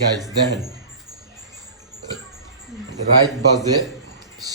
Guys দেখেন রাত বাজে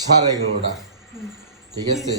11:30 ঠিক আছে।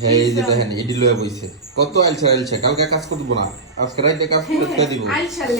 হ্যাঁ এই যে দেখেন এডি লয়ে বইছে কত আইলছে কালকে কাজ করবো না আজকে রাইতে কাজ করতে দিব। আইসার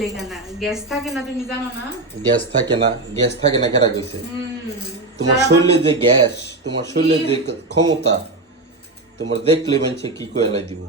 লেগা না গ্যাস থাকে না তুমি জানো না? গ্যাস থাকে না কেরা কইছে? তোমার শরীরে যে গ্যাস তোমার শরীরে যে ক্ষমতা তোমার দেখলে মানছে কি কইলা দিব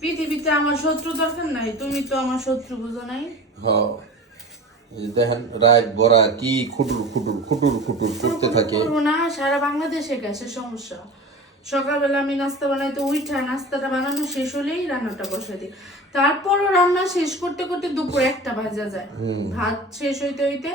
পৃথিবীতে আমার শত্রু দরকার নাই, তুমি তো আমার শত্রু বুঝো নাই। হ্যাঁ এই দেখেন রাত বড়া কি খুটুর করতে থাকে না, সারা বাংলাদেশে গ্যাসের সমস্যা। সকালবেলা আমি নাস্তা বানাইতে উঠা নাস্তাটা বানানো শেষ হলেই রান্নাটা বসে দিই, তারপরও রান্না শেষ করতে করতে দুপুর 1টা বাজা যায়। ভাত শেষ হইতে হইতে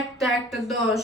1টা 10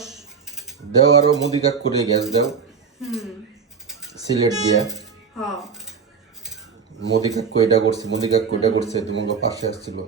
দেও আরো মুদিকাক করে গ্যাস দাও সিলেট দিয়া। হ্যাঁ মুদিকাক কয়টা করছে তোমাকে পাশে আসছিল।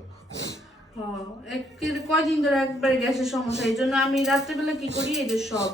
কয়দিন ধরে একবার গ্যাসের সমস্যা, এই জন্য আমি রাত্রেবেলা কি করি এই যে সব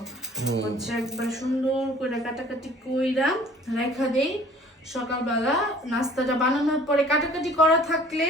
হচ্ছে একবার সুন্দর করে কাটাকাটি কইরা রেখা দেই। সকালবেলা নাস্তাটা বানানোর পরে কাটাকাটি করা থাকলে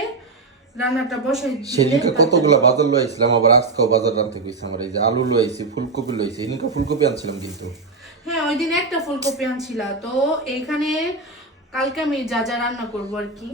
রান্নাটা বসাই দিলে। সেদিনকে কতগুলা বাজার লই আইছিলাম, আবার আজকেও বাজার রানতে কইছি। আমার এই যে আলু লই আইছি, ফুলকপি লই আইছি। এদিনকে ফুলকপি আনছিলাম কিন্তু। হ্যাঁ ওই দিন একটা ফুলকপি আনছিলা তো। এখানে কালকে আমি যা যা রান্না করব আর কি,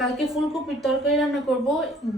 কালকে ফুলকপির তরকারি রান্না করব,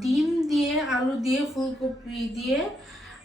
ডিম দিয়ে আলু দিয়ে ফুলকপি দিয়ে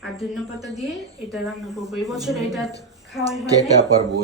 আর ধনেপাতা দিয়ে এটা রান্না করব। এই বছর এটা খাওয়াই হয় কে কে পারবো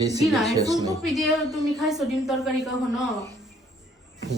রেসিপি না। শেষ ফুলকপি দিয়ে তুমি খাইছো ডিম তরকারি কখনো?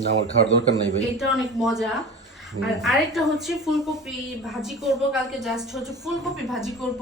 না, আমার খাওয়ার দরকার নাই ভাই। এটা অনেক মজা। আর আরেকটা হচ্ছে ফুলকপি ভাজি করব কালকে। জাস্ট হচ্ছে ফুলকপি ভাজি করব,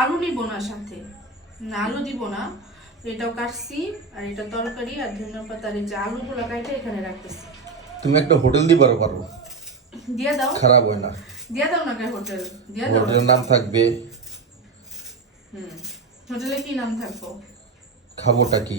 আলু নিব না সাথে, না আলু দিব না। এটাও কাটছি আর এটা তরকারি আর ধনেপাতা আর এই যে আলুগুলো কাটে এখানে রাখতেছি। তুমি একটা হোটেল দিবার পারো, দিয়া দাও। খারাপ হয় না। দিয়া দাও না কেন হোটেল দিয়া দাও। হোটেলের নাম থাকবে। হোটেলে কি নাম থাকবো? খাবোটা কি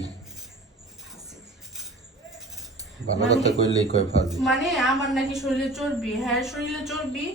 ভালো কথা কইলেই কয় ফাজি। মানে আমার নাকি শরীরে চর্বি। হ্যাঁ শরীরে চর্বি।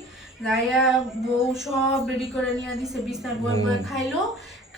রায়া বউ সব রেডি করে নিয়ে দিছে, বিছানায় বয়ে বয়ে খাইলো।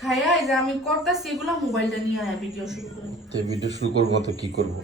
খাইয়া এই যে আমি করতেছি এগুলো, মোবাইলটা নিয়ে আয়া ভিডিও শুরু করে। ভিডিও শুরু করবো তো কি করবো?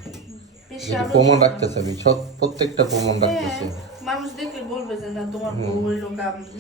প্রমাণ রাখতেছে, আমি সব প্রত্যেকটা প্রমাণ রাখতেছি। মানুষ দেখলে বলবে যে না তোমার বউ হইলো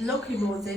লক্ষ্মী বউ, যে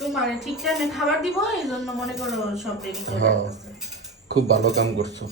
তোমার ঠিক টাইমে খাবার দিব এই জন্য মনে করো সব রেডি করে রাখতেছে। খুব ভালো কাম করছো।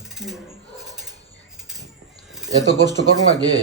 এত কষ্ট করো লাগে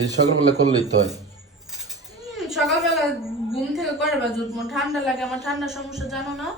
এই সকালবেলা করলেই তো হয়। সকালবেলা ঘুম থেকে করে বা জুটমো ঠান্ডা লাগে। আমার ঠান্ডা সমস্যা জানো না?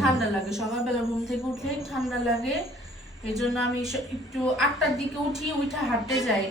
ঠান্ডা লাগে সকালবেলা ঘুম থেকে উঠে ঠান্ডা লাগে। এই জন্য আমি একটু 8টার দিকে উঠি, উঠে হাঁটতে যাই,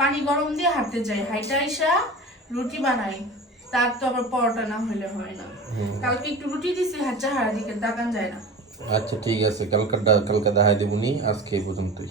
পানি গরম দিয়ে হাঁটতে যাই, হাইটা আইসা রুটি বানাই। তার তো আবার পরোটা না হলে হয় না। কালকে একটু রুটি দিছি, হাঁচা হারা দিকে দাকান যায় না। আচ্ছা ঠিক আছে, কালকে দেখাই দেবনি, আজকে এই পর্যন্তই।